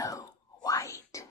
Snow White.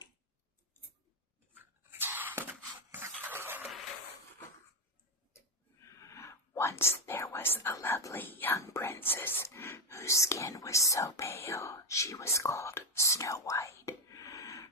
Once there was a lovely young princess whose skin was so pale she was called Snow White.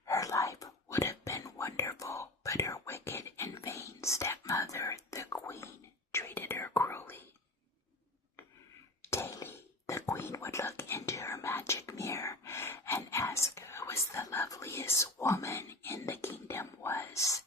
Her life would have been wonderful, but her wicked and vain stepmother, the queen, treated her cruelly. Daily, the queen would look into her magic mirror and ask who was the loveliest woman in the kingdom was.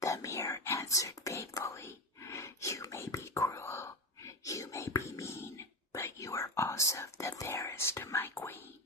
The mirror answered faithfully, "You may be cruel, you may be mean, but you are also the fairest, my queen."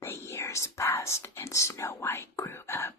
The years passed and Snow White grew up.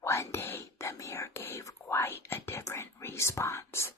One day the mirror gave quite a different response.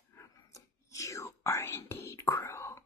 "You are indeed cruel,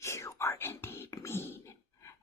you are indeed mean,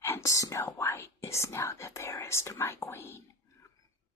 and Snow White is now the fairest, my queen."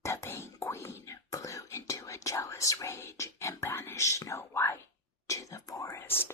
The vain queen flew into a jealous rage and banished Snow White to the forest.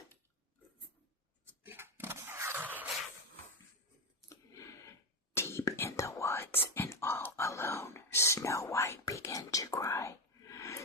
Deep in the woods and all alone, Snow White began to cry.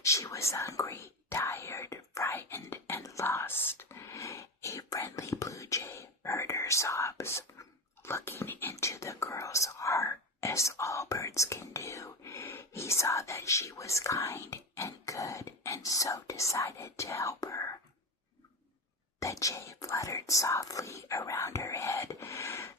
She was hungry, tired, frightened, and lost. A friendly blue jay heard her sobs. Looking into the girl's heart, as all birds can do, he saw that she was kind and good, and so decided to help her. The jay fluttered softly around her head,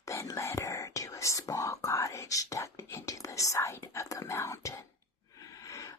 then led her to a small cottage tucked into the side of the mountain.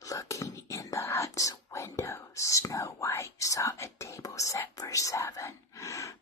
Looking in the hut's window, Snow White saw a table set for 7,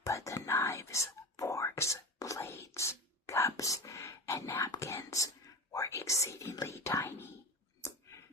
but the knives, forks, plates, cups, and napkins were exceedingly tiny.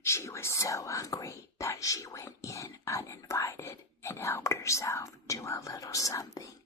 She was so hungry that she went in uninvited and helped herself to a little something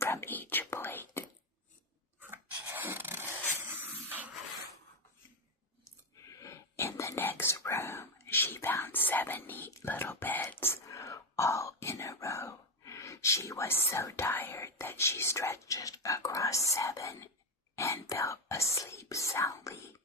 from each plate. In the next room, she found 7 neat little beds, all in a row. She was so tired that she stretched across 7 and fell asleep soundly.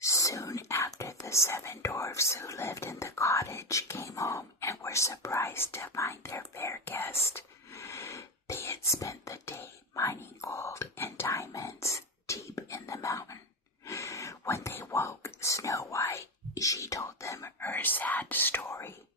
Soon after, the 7 dwarfs who lived in the cottage came home and were surprised to find their fair guest. They had spent the day mining gold and diamonds deep in the mountain. When they woke Snow White, she told them her sad story.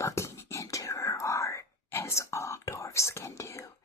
Looking into her heart, as all dwarfs can do,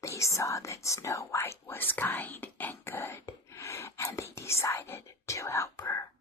they saw that Snow White was kind and good, and they decided to help her.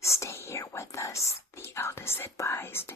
"Stay here with us," the eldest advised.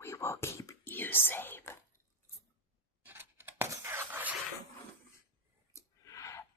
"We will keep you safe."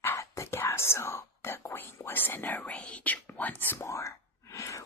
At the castle, the queen was in a rage once more.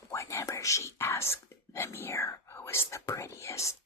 Whenever she asked the mirror who was the prettiest,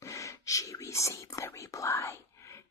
she received the reply,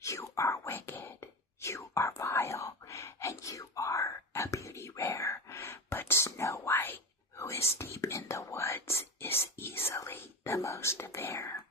"You are wicked, you are vile, and you are a beauty rare, but Snow White, who is deep in the woods, is easily the most fair."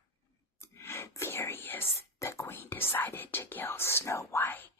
Furious, the queen decided to kill Snow White.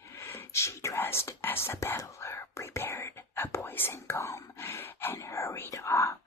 She dressed as a peddler, prepared a poison comb, and hurried off.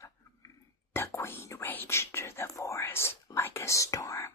The queen raged through the forest like a storm,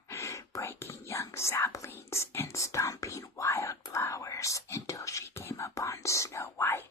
breaking young saplings and stomping wild flowers until she came upon Snow White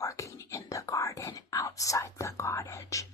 working in the garden outside the cottage.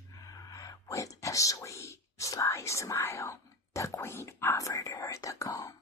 With a sweet, sly smile, the queen offered her the comb.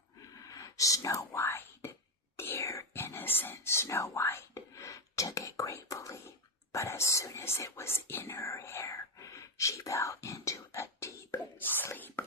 Snow White, dear innocent Snow White, took it gratefully, but as soon as it was in her hair, she fell into a deep sleep.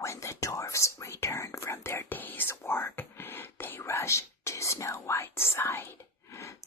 When the dwarfs returned from their day's work, they rushed to Snow White's side.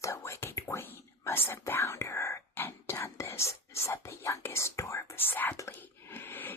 "The wicked queen must have found her and done this," said the youngest dwarf sadly.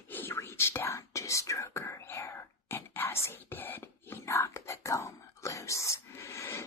He reached down to stroke her hair, and as he did, he knocked the comb loose.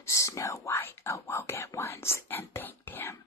Snow White awoke at once and thanked him.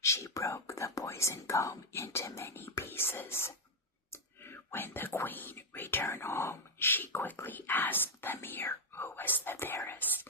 She broke the poison comb into many pieces. When the queen returned home, she quickly asked the mirror who was the fairest.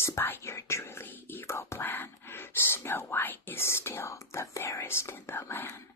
Despite your truly evil plan, Snow White is still the fairest in the land.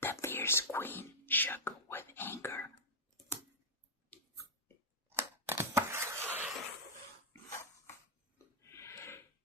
The fierce queen shook with anger.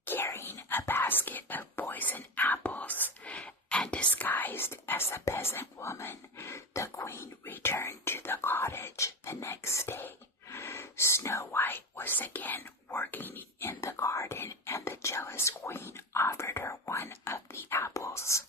Carrying a basket of poisoned apples and disguised as a peasant woman, the queen returned to the cottage the next day. Snow White was again working in the garden, and the jealous queen offered her one of the apples.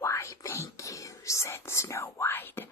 "Why, thank you," said Snow White.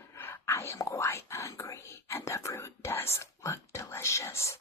"I am quite hungry, and the fruit does look delicious."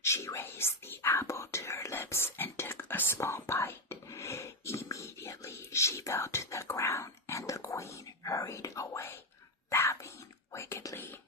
She raised the apple to her lips and took a small bite. Immediately she fell to the ground, and the queen hurried away, laughing wickedly.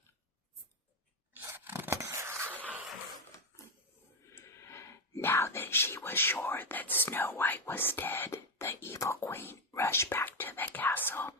Now that she was sure that Snow White was dead, the evil queen rushed back to the castle.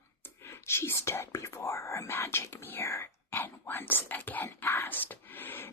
She stood before her magic mirror and once again asked,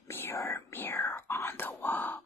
"Mirror, mirror on the wall,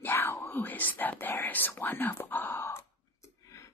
now who is the fairest one of all?"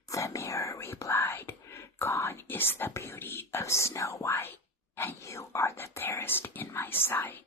The mirror replied, "Gone is the beauty of Snow White, and you are the fairest in my sight."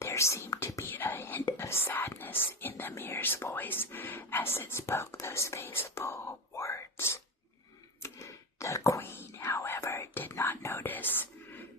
There seemed to be a hint of sadness in the mirror's voice as it spoke those faithful words. The queen, however, did not notice.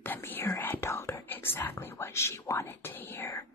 The mirror had told her exactly what she wanted to hear,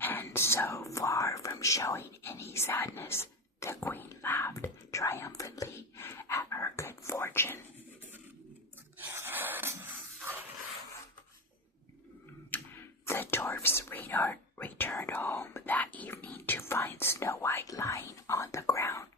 and so far from showing any sadness, the queen laughed triumphantly at her good fortune. The dwarfs returned home that evening to find Snow White lying on the ground.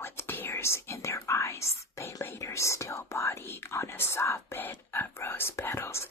With tears in their eyes, they laid her still body on a soft bed of rose petals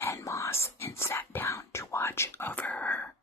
and moss and sat down to watch over her.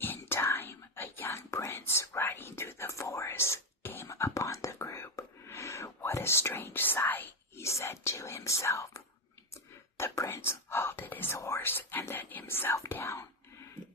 In time, a young prince riding through the forest came upon the group. "What a strange sight," he said to himself. The prince halted his horse and let himself down,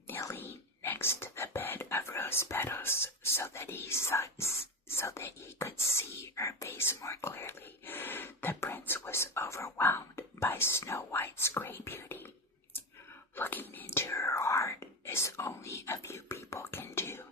kneeling next to the bed of rose petals so that he could see her face more clearly. The prince was overwhelmed by Snow White's great beauty. Looking into her heart, as only a few people can do,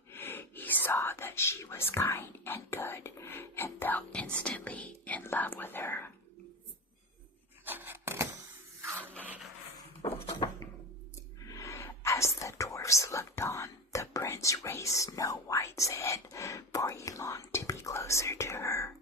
he saw that she was kind and good and fell instantly in love with her. As the dwarfs looked on, the prince raised Snow White's head, for he longed to be closer to her.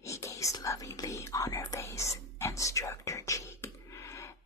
He gazed lovingly on her face and stroked her cheek.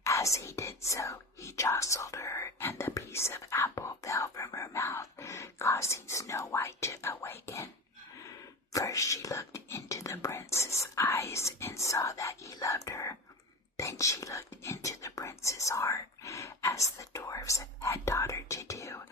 As he did so, he jostled her, and the piece of apple fell from her mouth, causing Snow White to awaken. First she looked into the prince's eyes and saw that he loved her. Then she looked into the prince's heart, as the dwarfs had taught her to do,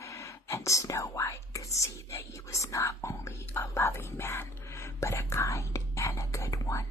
and Snow White could see that he was not only a loving man, but a kind and a good one.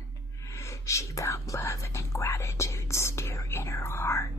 She felt love and gratitude stir in her heart,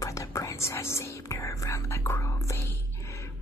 for the prince had saved her from a cruel fate,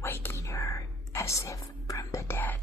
waking her as if from the dead.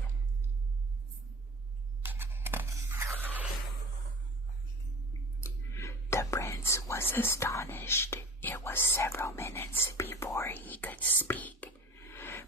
The prince was astonished. It was several minutes before he could speak,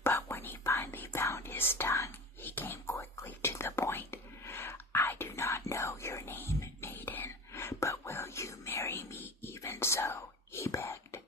but when he finally found his tongue, he came quickly to the point. "I do not know your name, maiden, but will you marry me even so?" he begged.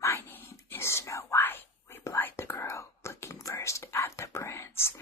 "My name is Snow White," replied the girl, looking first at the prince,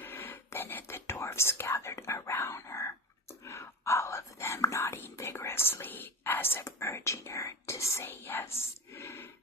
then at the dwarfs gathered around her, all of them nodding vigorously as if urging her to say yes.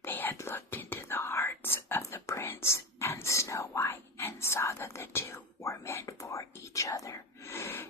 They had looked into the hearts of the prince and Snow White and saw that the two were meant for each other.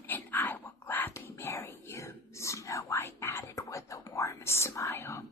"And I will gladly marry you," Snow White added with a warm smile.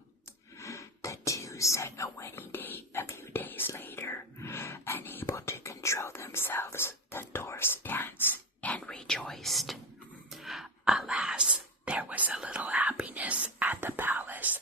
The two set a wedding date a few days later. Unable to control themselves, the dwarfs danced and rejoiced. Alas, there was a little happiness at the palace,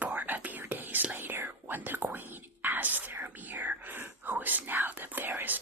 for a few days later, when the queen asked her mirror who was now the fairest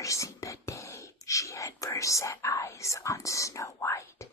reversing the day she had first set eyes on Snow White.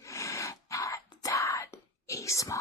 At that, a small